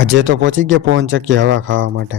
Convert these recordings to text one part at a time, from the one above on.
આજે તો પહોંચી ગયા પવન ચક્કી હવા ખાવા માટે।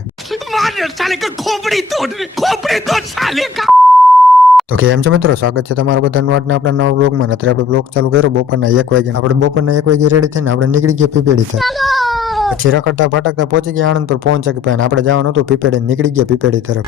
તો કેમ છો મિત્રો, સ્વાગત છે તમારા બધાનું આજના આપણા નવા બ્લોગમાં। અત્યારે આપણે બ્લોગ ચાલુ કર્યો બપોરના 1 વાગે। આપણે બપોરના 1 વાગે રેડી થઈને આપણે નીકળી ગયા પીપેડી તરફ। પછી રખડતા ભટકતા પહોંચી ગયા આણંદ પર પવન ચક્કી પાસે। આપણે જવાનું હતું પીપેડી, નીકળી ગયા પીપેડી તરફ।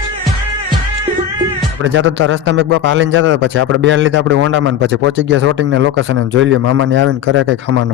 આપણે જતા હતા રસ્તામાં એક બાપ હાલીને જતા હતા, પછી આપણે બે લીધા આપણે હોન્ડામાં, પછી પહોંચી ગયા શૂટિંગના લોકેશન જોઈ લ્યો મામાની આવીને કરે કઈક ખમાનો।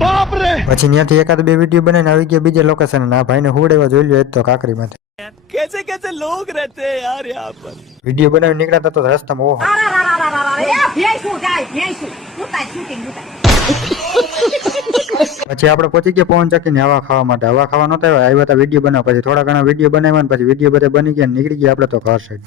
પછી ત્યાંથી એકાદ બે વિડીયો બનાવીને આવી ગયા બીજા લોકેશન। આ ભાઈને હુડેવા જોઈ લ્યો, એ તો કાકરીમાંથી कैसे कैसे लोग रहते हैं यार यहाँ पर। વિડીયો બનાવી નીકળ્યા તો રસ્તામાં ઓહો પછી આપણે પહોંચી ગયા પવન ચક્કી ની હવા ખાવા માટે। હવા ખાવા નતા આવ્યા હતા વિડીયો બનાવ। પછી થોડા ઘણા વિડીયો બનાવ્યા ને પછી વિડીયો બધા બની ગયા, નીકળી ગયા આપણે તો ઘર સાઈડ।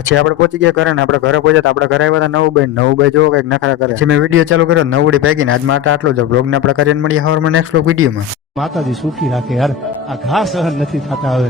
પછી આપણે પહોંચી ગયા ઘરે ને આપણે ઘરે પહોંચ્યા તો આપણે ઘરે આવ્યા હતા નવું જોવો કઈક નખરા કરે। પછી મેં વિડીયો ચાલુ કર્યો નવડી ભાગીને। આજ માટે આટલું જ બ્લોગ ને આપણે કરીને મળીએ હવારમાં નેક્સ્ટ બ્લોગ વિડીયોમાં। માતાજી સુખી રાખે યાર, આ ઘા સહન નથી થતા હવે।